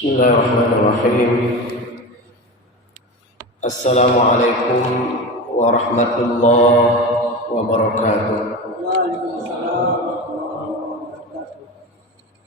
Bismillahirrahmanirrahim. Assalamualaikum warahmatullahi wabarakatuh.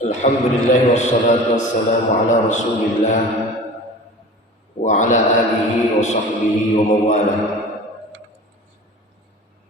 Alhamdulillah wassalatu wassalamu ala Rasulillah wa ala alihi wa sahbihi wa mawalah.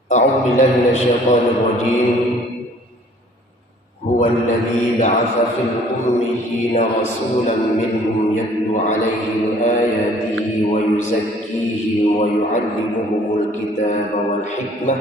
A'udzu billahi minasyaitonir rajim. هو الذي بعث في الأميين رسولا منهم يتلو عليهم آياته ويزكيهم ويعلمهم الكتاب والحكمة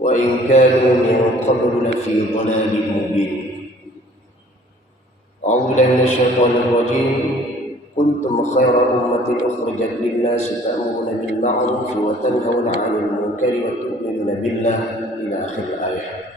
وإن كانوا من قبل لفي ضلال مبين. أعوذ بالله من الشيطان الرجيم. كنتم خير أمة أخرجت للناس تأمرون بالمعروف وتنهون عن المنكر وتؤمنون بالله إلى آخر الآية.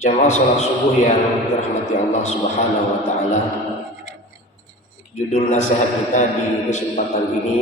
Jamaah salat subuh yang dirahmati Allah Subhanahu wa taala. Judul nasihat kita di kesempatan ini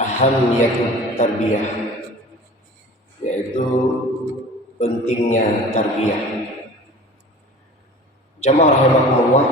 ahamiyatut tarbiyah, yaitu pentingnya tarbiyah. Jamaah rahimakumullah,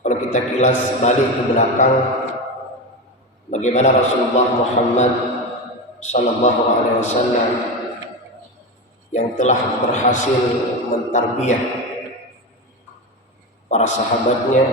kalau kita kilas balik ke belakang bagaimana Rasulullah Muhammad sallallahu alaihi wasallam yang telah berhasil mentarbiyah para sahabatnya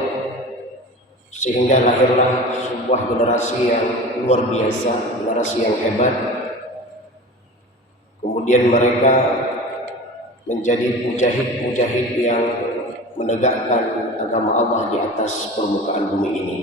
sehingga lahirlah sebuah generasi yang luar biasa, generasi yang hebat. Kemudian mereka menjadi mujahid-mujahid yang menegakkan agama Allah di atas permukaan bumi ini.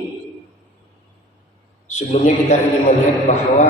Sebelumnya kita ingin melihat bahwa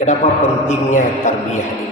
kenapa pentingnya tarbiyah ini?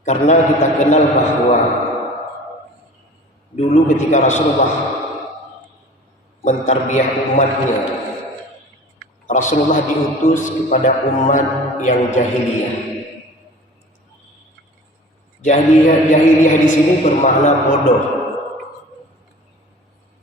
Karena kita kenal bahwa dulu ketika Rasulullah mentarbiyah umatnya, Rasulullah diutus kepada umat yang jahiliyah. Jahiliyah di sini bermakna bodoh.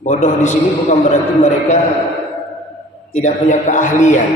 Bodoh di sini bukan berarti mereka tidak punya keahlian.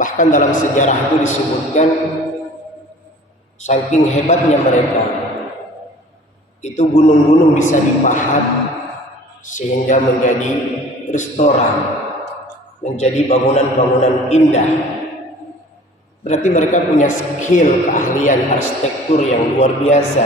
Bahkan dalam sejarah itu disebutkan saking hebatnya mereka, itu gunung-gunung bisa dipahat sehingga menjadi restoran, menjadi bangunan-bangunan indah. Berarti mereka punya skill, keahlian arsitektur yang luar biasa.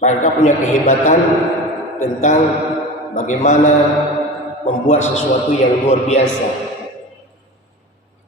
Mereka punya kehebatan tentang bagaimana membuat sesuatu yang luar biasa.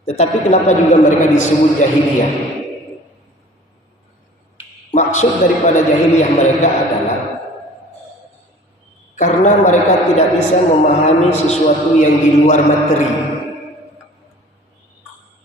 Tetapi kenapa juga mereka disebut jahiliyah? Maksud daripada jahiliyah mereka adalah karena mereka tidak bisa memahami sesuatu yang di luar materi.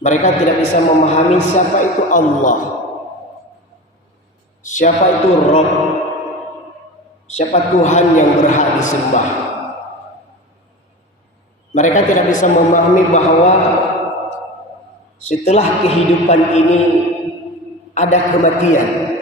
Mereka tidak bisa memahami siapa itu Allah, siapa itu Rabb, siapa Tuhan yang berhak disembah. Mereka tidak bisa memahami bahwa setelah kehidupan ini ada kematian.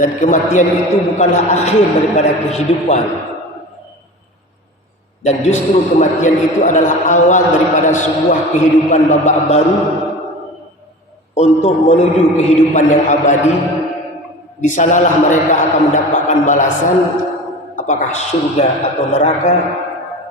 Dan kematian itu bukanlah akhir daripada kehidupan. Dan justru kematian itu adalah awal daripada sebuah kehidupan babak baru untuk menuju kehidupan yang abadi. Di sanalah mereka akan mendapatkan balasan, apakah surga atau neraka.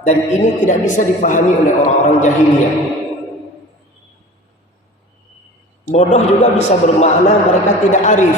Dan ini tidak bisa dipahami oleh orang-orang jahiliyah. Bodoh juga bisa bermakna mereka tidak arif,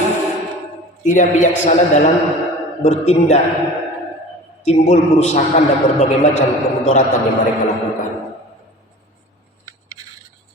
tidak bijaksana dalam bertindak, timbul kerusakan dan berbagai macam kemudaratan yang mereka lakukan.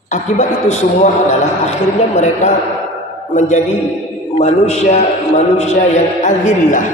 Akibat itu semua adalah akhirnya mereka menjadi manusia yang adillah.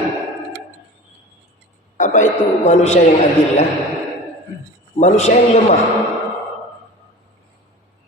Apa itu manusia yang adillah? Manusia yang lemah,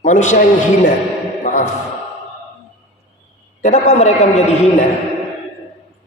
manusia yang hina. Maaf. Kenapa mereka menjadi hina?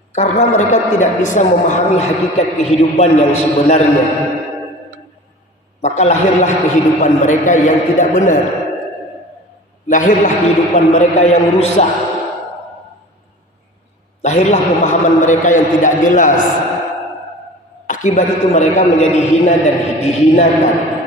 Karena mereka tidak bisa memahami hakikat kehidupan yang sebenarnya. Maka lahirlah kehidupan mereka yang tidak benar. Lahirlah kehidupan mereka yang rusak. Lahirlah pemahaman mereka yang tidak jelas. Akibat itu mereka menjadi hina dan dihinakan.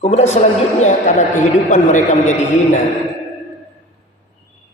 Kemudian selanjutnya karena kehidupan mereka menjadi hina,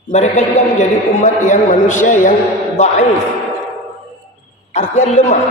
Mereka juga menjadi umat yang manusia yang dhaif, artinya lemah.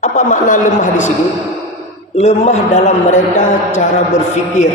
Apa makna lemah di sini? Lemah dalam mereka cara berfikir,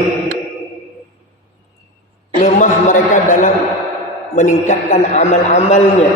lemah mereka dalam meningkatkan amal-amalnya,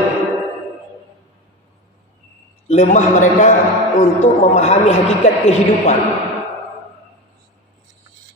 lemah mereka untuk memahami hakikat kehidupan,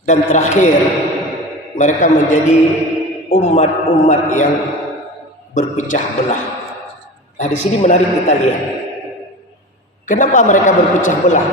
dan terakhir mereka menjadi umat-umat yang berpecah belah. Nah, di sini menarik kita lihat. Kenapa mereka berpecah belah?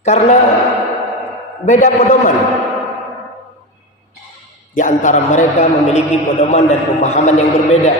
Karena beda pedoman. Di antara mereka memiliki pedoman dan pemahaman yang berbeda.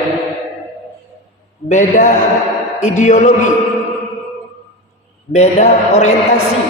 Beda ideologi, beda orientasi.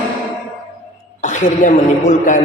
Akhirnya menimbulkan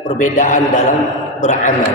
perbedaan dalam beramal.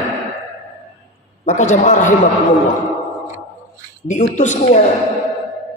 Maka jamaah rahimakumullah, diutusnya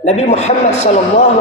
Nabi Muhammad SAW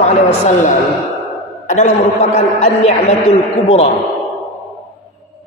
adalah merupakan an-ni'matul kubra,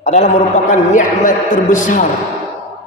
adalah merupakan nikmat terbesar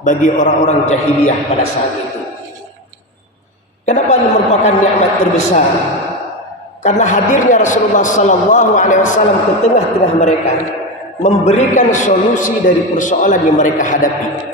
bagi orang-orang jahiliyah pada saat itu. Kenapa ini merupakan nikmat terbesar? Karena hadirnya Rasulullah SAW ke tengah-tengah mereka, memberikan solusi dari persoalan yang mereka hadapi.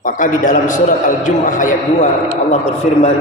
Maka di dalam surat Al-Jumu'ah ayat 2 Allah berfirman,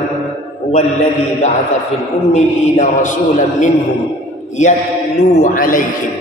"Walladzi ba'atsa fil ummiyina rasulan minhum yatlu 'alaihim."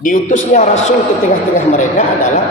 Diutusnya Rasul ke tengah-tengah mereka adalah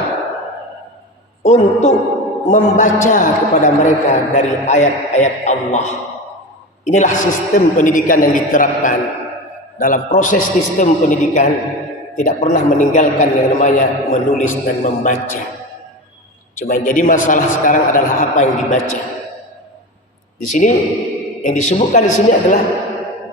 untuk membaca kepada mereka dari ayat-ayat Allah. Inilah sistem pendidikan yang diterapkan. Dalam proses sistem pendidikan tidak pernah meninggalkan yang namanya menulis dan membaca. Cuma yang jadi masalah sekarang adalah apa yang dibaca. Di sini yang disebutkan di sini adalah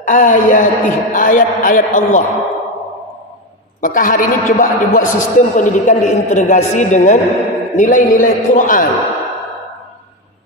ayat-ayat Allah. Maka hari ini coba dibuat sistem pendidikan diintegrasi dengan nilai-nilai Quran.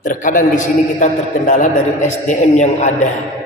Terkadang di sini kita terkendala dari SDM yang ada.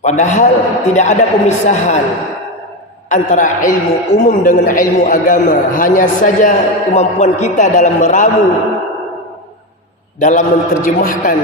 Padahal tidak ada pemisahan antara ilmu umum dengan ilmu agama. Hanya saja kemampuan kita dalam meramu, dalam menerjemahkan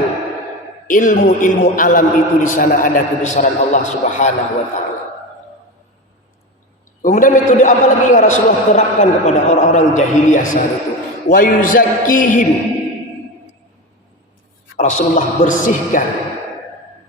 ilmu-ilmu alam itu, di sana ada kebesaran Allah Subhanahu wa taala. Kemudian metode apa lagi yang Rasulullah terapkan kepada orang-orang jahiliyah saat itu? Wa yuzakkihim. Rasulullah bersihkan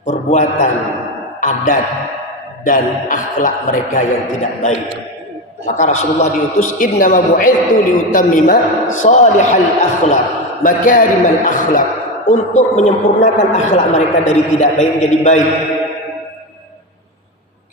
perbuatan, adat dan akhlak mereka yang tidak baik. Maka Rasulullah diutus, innama bu'ithu liutammima salihal akhlak, makarimal akhlak, untuk menyempurnakan akhlak mereka dari tidak baik menjadi baik.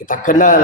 Kita kenal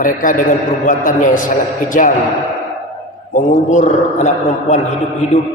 mereka dengan perbuatannya yang sangat kejam, mengubur anak perempuan hidup-hidup,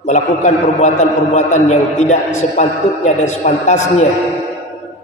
melakukan perbuatan-perbuatan yang tidak sepatutnya dan sepantasnya,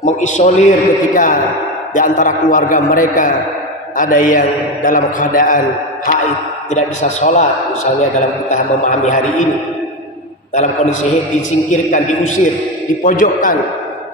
mengisolir ketika di antara keluarga mereka ada yang dalam keadaan haid, tidak bisa sholat, misalnya dalam kita memahami hari ini, dalam kondisi haid, disingkirkan, diusir, dipojokkan,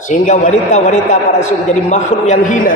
sehingga wanita-wanita para suami menjadi makhluk yang hina.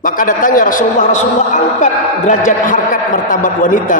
Maka datangnya Rasulullah angkat derajat harkat martabat wanita,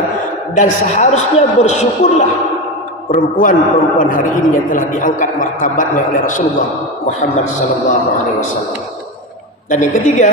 dan seharusnya bersyukurlah perempuan-perempuan hari ini yang telah diangkat martabatnya oleh Rasulullah Muhammad SAW. Dan yang ketiga,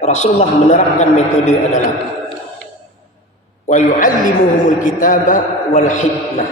Rasulullah menerapkan metode adalah wa yu'allimuhumul kitaba wal hikmah.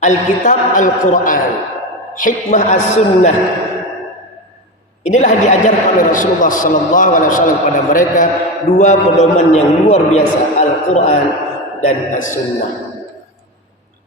Alkitab Al-Quran, hikmah as-sunnah. Inilah yang diajarkan oleh Rasulullah SAW pada mereka, dua pedoman yang luar biasa, Al-Quran dan as-sunnah.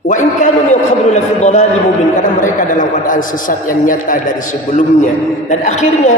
Wa in kanu min qablu la fi dhalalin mubin, karena mereka dalam keadaan sesat yang nyata dari sebelumnya, dan akhirnya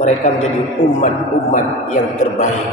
mereka menjadi umat-umat yang terbaik.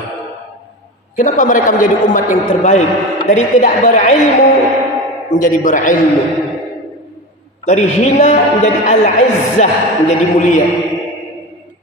Kenapa mereka menjadi umat yang terbaik? Dari tidak berilmu menjadi berilmu, dari hina menjadi al-izzah, menjadi mulia,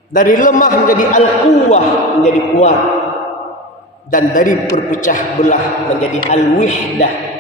dari lemah menjadi al-quwwah, menjadi kuat, dan dari berpecah belah menjadi al-wihdah.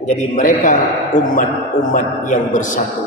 Jadi mereka umat-umat yang bersatu.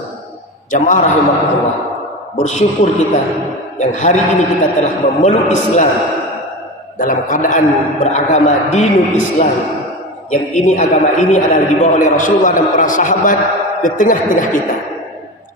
Jamaah rahimakumullah, bersyukur kita yang hari ini kita telah memeluk Islam, dalam keadaan beragama dinul Islam, yang ini agama ini adalah dibawa oleh Rasulullah dan para sahabat ke tengah-tengah kita.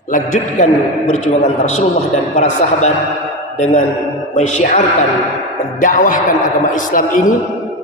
Lanjutkan perjuangan Rasulullah dan para sahabat dengan mensyiarkan, mendakwahkan agama Islam ini,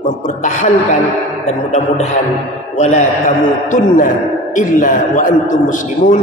mempertahankan, dan mudah-mudahan wala tamutunna illa wa antum muslimun,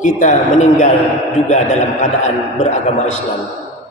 kita meninggal juga dalam keadaan beragama Islam.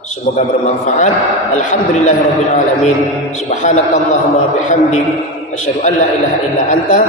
Semoga bermanfaat. Alhamdulillahirabbil alamin. Subhanakallahumma bihamdik asyhadu an la ilaha illa anta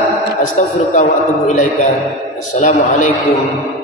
astaghfiruka wa atubu ilaika. Assalamualaikum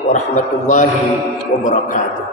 warahmatullahi wabarakatuh.